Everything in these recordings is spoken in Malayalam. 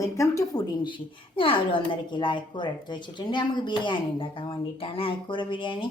Welcome to food ഇൻഷി. ഞാൻ ഒരു 1.5 കിലോ അയക്കൂറ എടുത്ത് വെച്ചിട്ടുണ്ട്. നമുക്ക് ബിരിയാണി ഉണ്ടാക്കാൻ വേണ്ടിയിട്ടാണ്. അയക്കൂറ ബിരിയാണി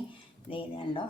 ഇതുണ്ടോ,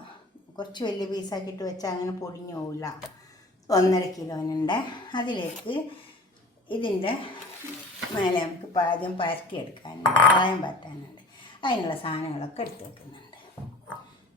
കുറച്ച് വലിയ പീസാക്കിയിട്ട് വെച്ചാൽ അങ്ങനെ പൊടിഞ്ഞു പോവില്ല. 1.5 കിലോനുണ്ട്. അതിലേക്ക് ഇതിൻ്റെ മേലെ നമുക്ക് ആദ്യം പരത്തിയെടുക്കാനുണ്ട്, കായം പറ്റാനുണ്ട്. അതിനുള്ള സാധനങ്ങളൊക്കെ എടുത്ത് വെക്കുന്നുണ്ട്.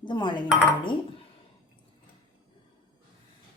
ഇത് മുളകിൻ്റെ പൊടി,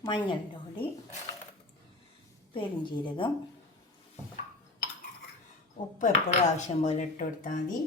മഞ്ഞളിൻ്റെ പൊടി, പെരുംജീരകം, ഉപ്പ് എപ്പോഴും ആവശ്യം പോലെ ഇട്ട് കൊടുത്താൽ മതി,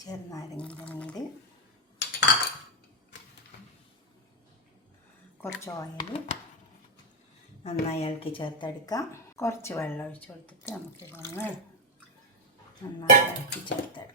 ചെറുനാരങ്ങൻ്റെ നീര്, കുറച്ച് ഓയിൽ നന്നായി ഇളക്കി ചേർത്തെടുക്കാം. കുറച്ച് വെള്ളം ഒഴിച്ച് കൊടുത്തിട്ട് നമുക്കിതൊന്ന് നന്നായി ഇളക്കി ചേർത്തെടുക്കാം.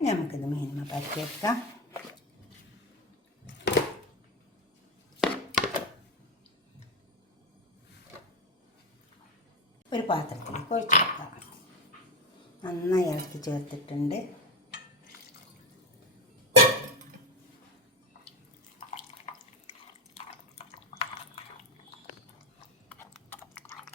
നമുക്കിത് മീനിമ പരത്തിയെടുക്കാം. ഒരു പാത്രത്തിലേക്ക് ഒഴിച്ചെടുക്കാം. നന്നായി ഇളക്കി ചേർത്തിട്ടുണ്ട്.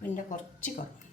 പിന്നെ കുറച്ച് കുറവുണ്ട്.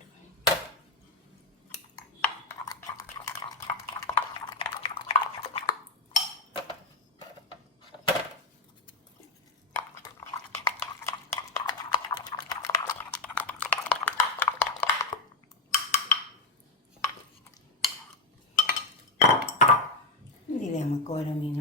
ഇതിൽ നമുക്ക് ഓരോ മീൻ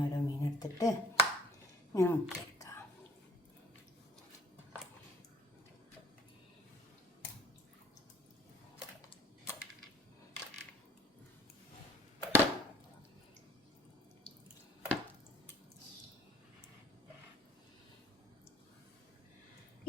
എടുത്തിട്ട് ഇങ്ങനെ മുക്കിയെടുക്കാം.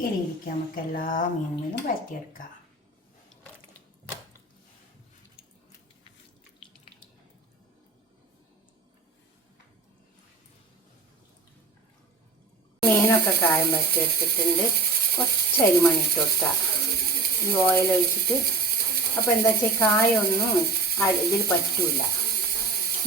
ഇനിയിലേക്ക് നമുക്ക് എല്ലാ മീനുകളും പരത്തിയെടുക്കാം. മീനൊക്കെ കായം പരത്തിയെടുത്തിട്ടുണ്ട്. കുറച്ച് അരിമണി ഇട്ട് കൊടുക്കാം ഈ ഓയിൽ ഒഴിച്ചിട്ട്. അപ്പോൾ എന്താ വെച്ചാൽ കായൊന്നും ഇതിൽ പറ്റില്ല,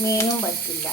മീനും പറ്റില്ല,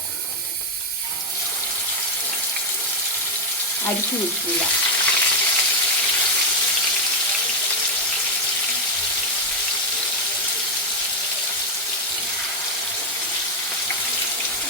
അടിച്ചു കിട്ടില്ല.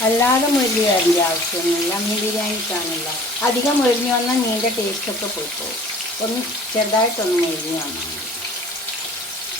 അല്ലാതെ മൊരിഞ്ഞ് വരേണ്ട ആവശ്യമൊന്നുമില്ല. മീൻ ബിരിയാണിക്കാണില്ല. അധികം മൊരിഞ്ഞ് വന്നാൽ മീനിൻ്റെ ടേസ്റ്റൊക്കെ പോയിപ്പോവും. ഒന്ന് ചെറുതായിട്ടൊന്ന് മൊരിഞ്ഞ് വന്നാൽ മതി.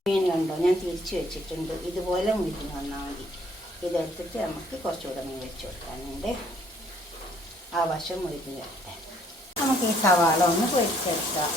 മീൻ കണ്ടോ, ഞാൻ തിരിച്ച് വെച്ചിട്ടുണ്ട്. ഇതുപോലെ മൊരിഞ്ഞ് വന്നാൽ മതി. ഇതെടുത്തിട്ട് നമുക്ക് കുറച്ചുകൂടെ മീൻ വെച്ച് കൊടുക്കാനുണ്ട്. ആ വശം മൊരിഞ്ഞ് വരട്ടെ. നമുക്ക് ഈ സവാള ഒന്ന് പൊരിച്ചെടുക്കാം.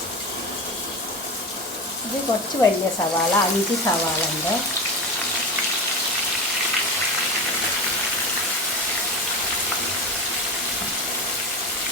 ഇത് കുറച്ച് വലിയ സവാള, 5 സവാള ഉണ്ട്.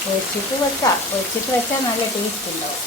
പൊരിച്ചിട്ട് വെച്ചാൽ നല്ല ടേസ്റ്റ് ഉണ്ടാവും.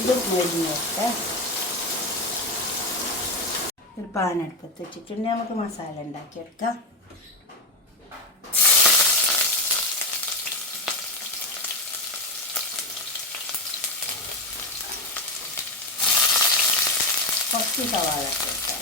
ഇത് മൊരിഞ്ഞിട്ട് ഒരു പാനെടുക്കത്ത് വെച്ചിട്ടുണ്ട്. നമുക്ക് മസാല ഉണ്ടാക്കിയെടുക്കാം. കുറച്ച് സവാള ഇട്ട്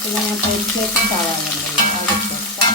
പിന്നെ ഞാൻ പൊരിച്ചേക്ക് സവാള ഉണ്ടല്ലോ അതിട്ട് കൊടുക്കാം.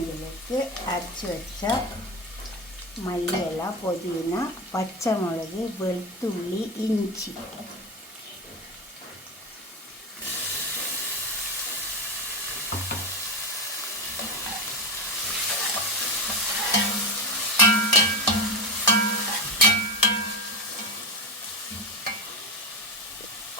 ഇതിലേക്ക് അരച്ച് വെച്ച മല്ലിയില, പുതിന, പച്ചമുളക്, വെളുത്തുള്ളി, ഇഞ്ചി,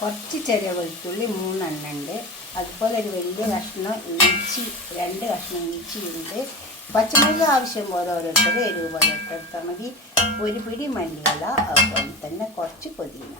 കുറച്ച് ചെറിയ വെളുത്തുള്ളി 3 എണ്ണം ഉണ്ട്. അതുപോലെ ഒരു വലിയ കഷ്ണം ഇഞ്ചി, 2 കഷ്ണം ഇഞ്ചി ഉണ്ട്. പച്ചമുളക് ആവശ്യം പോലെ ഓരോരുത്തർ എരിവ് പോലെ ഇട്ടെടുത്താൽ മതി. ഒരു പിടി മല്ലിയില, അതുപോലെ തന്നെ കുറച്ച് പുതിന.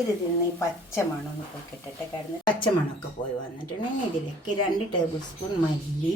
ഇത് തിന്ന് ഈ പച്ചമണമൊന്ന് പൊക്കിട്ടിട്ട് കിടന്ന് പച്ചമണമൊക്കെ പോയി വന്നിട്ടുണ്ടെങ്കിൽ ഇതിലേക്ക് 2 ടേബിൾ സ്പൂൺ മല്ലി,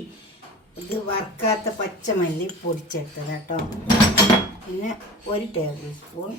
ഇത് വറുക്കാത്ത പച്ചമല്ലി പൊടിച്ചെടുത്തത് കേട്ടോ. പിന്നെ 1 ടേബിൾ സ്പൂൺ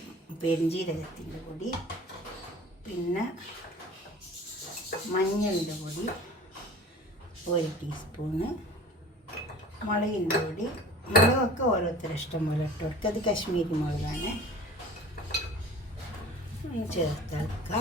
പെരിഞ്ചീരകത്തിൻ്റെ പൊടി, പിന്നെ മഞ്ഞളിൻ്റെ പൊടി 1 ടീസ്പൂണ്, മുളകിൻ്റെ പൊടി. മുളകൊക്കെ ഓരോരുത്തരും ഇഷ്ടം പോലെ ഇട്ട് കൊടുക്കുക. അത് കശ്മീരി മുളകാണ്. ചേർത്തെടുക്കുക.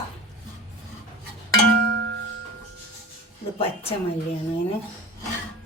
ഇത് പച്ചമല്ലിയാണ്.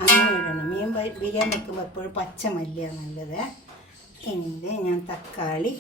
അങ്ങനെ ഇടണം. മീൻ ബിരിയാണി വെക്കുമ്പോൾ എപ്പോഴും പച്ചമല്ലിയാണ് നല്ലത്. ഇനി ഞാൻ തക്കാളി,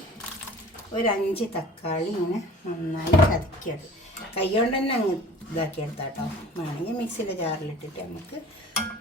ഒരു 5 തക്കാളി ഇങ്ങനെ നന്നായി ചതക്കിയെടുക്കും. കൈ കൊണ്ട് തന്നെ അങ്ങ് ഇതാക്കിയെടുത്താൽ കേട്ടോ. വേണമെങ്കിൽ മിക്സിയുടെ ജാറിലിട്ടിട്ട് നമുക്ക്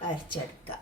അരച്ചെടുക്കാം.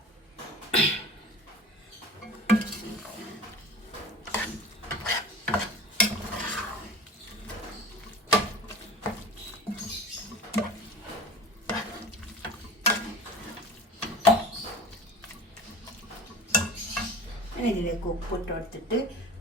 ഇതിലേക്ക് ഉപ്പിട്ട് കൊടുത്തിട്ട്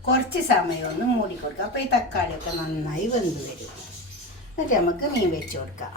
കുറച്ച് സമയം ഒന്ന് മൂടി കൊടുക്കുക. അപ്പോൾ ഈ തക്കാളിയൊക്കെ നന്നായി വെന്ത് വരും. എന്നിട്ട് നമുക്ക് മീൻ വെച്ച് കൊടുക്കാം.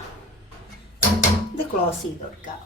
ഇത് ക്ലോസ് ചെയ്ത് കൊടുക്കാം.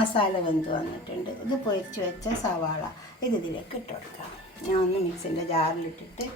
മസാല വെന്ത് വന്നിട്ടുണ്ട്. ഇത് പൊരിച്ച് വെച്ച സവാള ഇതിലേക്ക് ഇട്ട് കൊടുക്കാം. ഞാൻ ഒന്ന് മിക്സിൻ്റെ ജാറിലിട്ടിട്ട്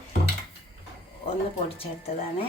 ഒന്ന് പൊടിച്ചെടുത്തതാണ്.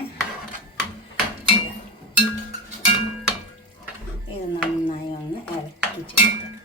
ഇത് നന്നായി ഒന്ന് ഇളക്കി ചേർത്തെടുക്കുക.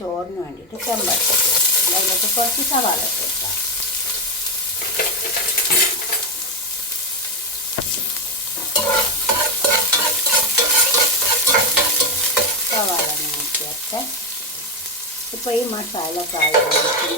ചോറിന് വേണ്ടിയിട്ട് ചെമ്പരത്തി അതിലേക്ക് കുറച്ച് സവാള ഇട്ട് കൊടുക്കാം. സവാള നോക്കിയൊക്കെ ഇപ്പോൾ ഈ മസാല കാര്യം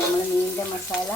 നമ്മൾ മീനിൻ്റെ മസാല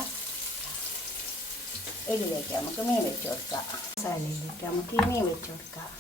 ഇതിലേക്ക് നമുക്ക് മീൻ വെച്ച് കൊടുക്കാം. മസാലയിലേക്ക് നമുക്ക് ഈ മീൻ വെച്ച് കൊടുക്കാം.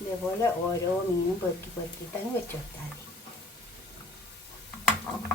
ഇതേപോലെ ഓരോ മീനും പൊരിക്കിട്ടങ്ങ് വെച്ച് കൊടുത്താൽ മതി.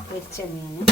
പൊരിച്ച മീനും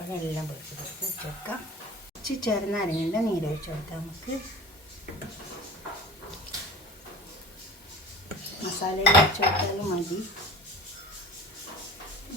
അതെല്ലാം പൊരിച്ച് വെച്ച് കൊടുക്കാം. കുറച്ച് ചെറുനാരങ്ങൻ്റെ നീര് ഒഴിച്ച് കൊടുക്കാം. നമുക്ക് മസാലയിൽ വെച്ച് കൊടുത്താലും മതി.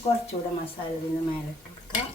കുറച്ചുകൂടെ മസാല ഇതിന് മേലിട്ട് കൊടുക്കാം.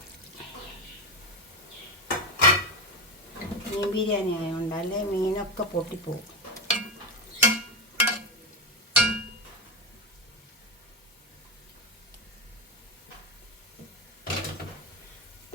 മീൻ ബിരിയാണി ആയതുകൊണ്ടല്ലേ മീനൊക്കെ പൊട്ടിപ്പോവും.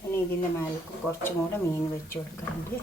ഇനി ഇതിൻ്റെ മേലേക്ക് കുറച്ചും കൂടെ മീൻ വെച്ച് കൊടുക്കാറുണ്ട്.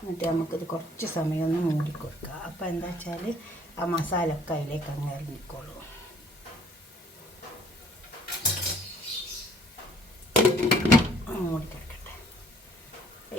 എന്നിട്ട് നമുക്കിത് കുറച്ച് സമയം ഒന്ന് മൂടിക്കൊടുക്കുക. അപ്പോൾ എന്താ വെച്ചാൽ ആ മസാല ഒക്കെ അതിലേക്ക് അങ്ങ് ഇറങ്ങിക്കോളൂ. മൂടിക്കിടക്കട്ടെ.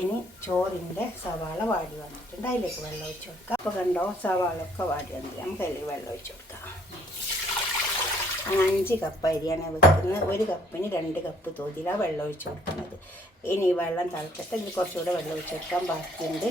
ഇനി ചോറിൻ്റെ സവാള വാടി വന്നിട്ടുണ്ട്. അതിലേക്ക് വെള്ളം ഒഴിച്ച് കൊടുക്കാം. അപ്പോൾ കണ്ടോ സവാള ഒക്കെ വാടി വന്നില്ല. നമുക്ക് അതിലേക്ക് വെള്ളം ഒഴിച്ച് കൊടുക്കാം. 5 കപ്പ് അരിയാണ് വെക്കുന്നത്. 1 കപ്പിന് 2 കപ്പ് തോതിലാണ് വെള്ളം ഒഴിച്ച് കൊടുക്കുന്നത്. ഇനി വെള്ളം തിളച്ചിട്ട് ഇതിൽ കുറച്ചുകൂടെ വെള്ളം ഒഴിച്ച് കൊടുക്കാൻ ബാക്കിയുണ്ട്.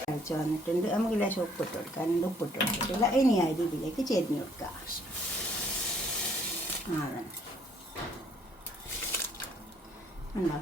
തിളച്ച് വന്നിട്ടുണ്ട്. നമുക്ക് ലേശം ഉപ്പിട്ട് കൊടുക്കാനുണ്ട്. ഉപ്പിട്ട് കൊടുത്തിട്ടില്ല. ഇനി അരി ഇതിലേക്ക് ചെരിഞ്ഞ് കൊടുക്കുക. ഉണ്ടോ?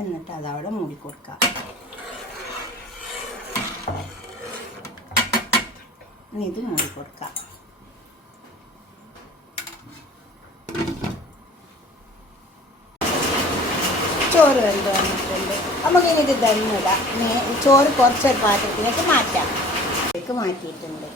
എന്നിട്ട് അതവിടെ മൂടിക്കൊടുക്കുക. ഇനി ഇത് മൂടിക്കൊടുക്കാം. ചോറ് വെന്ത് വന്നിട്ടുണ്ട്. നമുക്കിനി ഇത് ദമ്മിടാം. ചോറ് കുറച്ചൊരു പാത്രത്തിലേക്ക് മാറ്റാം. ഇതിലേക്ക് മാറ്റിയിട്ടുണ്ട്.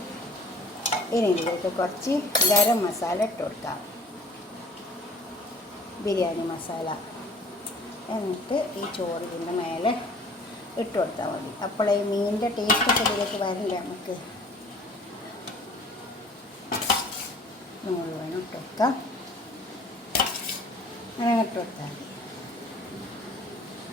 ഇനി ഇതിലേക്ക് കുറച്ച് ഗരം മസാല ഇട്ട് കൊടുക്കാം. ബിരിയാണി മസാല. എന്നിട്ട് ഈ ചോറ് ഇതിൻ്റെ മേലെ ഇട്ട് കൊടുത്താൽ മതി. അപ്പോൾ ഈ മീനിൻ്റെ ടേസ്റ്റൊക്കെ ഇതിലേക്ക് വരണ്ടേ നമുക്ക്. മുഴുവനും ഇട്ട് കൊടുക്കാം. അങ്ങനെ ഇട്ട് കൊടുത്താൽ മതി.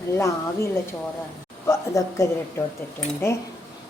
നല്ല ആവിയുള്ള ചോറാണ്. അപ്പോൾ ഇതൊക്കെ ഇതിലിട്ട് കൊടുത്തിട്ടുണ്ട്.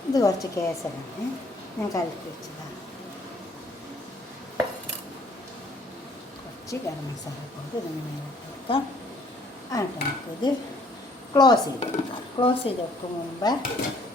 ഇത് കുറച്ച് കേസരാണ്, ഞാൻ കലക്കി വെച്ചതാണ്. കുറച്ച് ഗരം മസാല കൊണ്ട് ഇതിന് മേലെ ഇട്ട് കൊടുക്കാം. എന്നിട്ട് നമുക്കിത് ക്ലോസ് ചെയ്ത് വെക്കാം. ക്ലോസ് ചെയ്ത് വെക്കും മുമ്പ്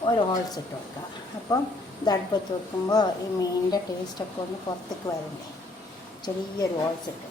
ഒരു ഹോൾസ് ഇട്ട് വെക്കാം. അപ്പം ഇത് അടുപ്പത്ത് വെക്കുമ്പോൾ ഈ മീനിൻ്റെ ടേസ്റ്റൊക്കെ ഒന്ന് പുറത്തേക്ക് വരണ്ടേ, ചെറിയൊരു വോയിസ് ഇട്ട്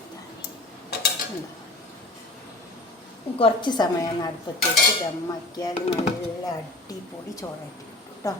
കുറച്ച് സമയം അടുപ്പത്ത് വെച്ച് ദമ്മാക്കിയാൽ നല്ല അടിപൊളി ചോറായിട്ട് കേട്ടോ.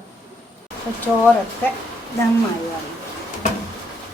അപ്പോൾ ചോറൊക്കെ ദമ്മായി വന്നു,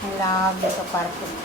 നല്ല ആവിയൊക്കെ പറക്കുന്നു.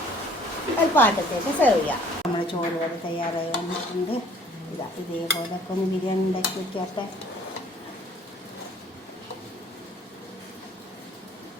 അത് പാത്രത്തേക്ക് സെർവ് ചെയ്യാം. നമ്മുടെ ചോറ് വരെ തയ്യാറായി വന്നിട്ടുണ്ട്. ഇതേപോലൊക്കെ ഒന്ന് ബിരിയാണി ഉണ്ടാക്കി വയ്ക്കാട്ടെ.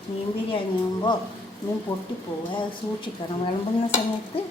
മീൻ ബിരിയാണി ആകുമ്പോൾ മീൻ പൊട്ടിപ്പോവുക, അത് സൂക്ഷിക്കണം. വിളമ്പുന്ന സമയത്ത്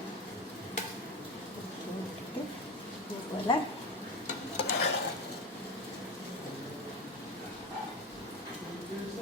ഇതുപോലെ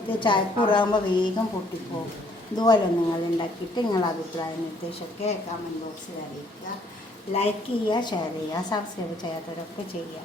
ഇത് ചായക്കൂറാകുമ്പോൾ വേഗം പൊട്ടിപ്പോവും. ഇതുപോലെ നിങ്ങൾ ഉണ്ടാക്കിയിട്ട് നിങ്ങളുടെ അഭിപ്രായ നിർദ്ദേശമൊക്കെ കമൻറ്റ് ബോക്സിൽ അറിയിക്കുക. ലൈക്ക് ചെയ്യുക, ഷെയർ ചെയ്യുക, സബ്സ്ക്രൈബ് ചെയ്യാത്തവരൊക്കെ ചെയ്യുക.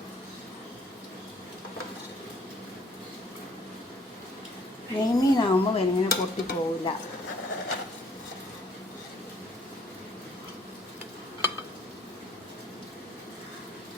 നെയ്മീനാകുമ്പോൾ എങ്ങനെ പൊട്ടിപ്പോവില്ല.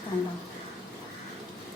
കണ്ടോ?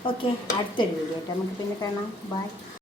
ഓക്കെ, അടുത്തൊരു വീഡിയോ ആയിട്ട് നമുക്ക് പിന്നെ കാണാം. ബൈ.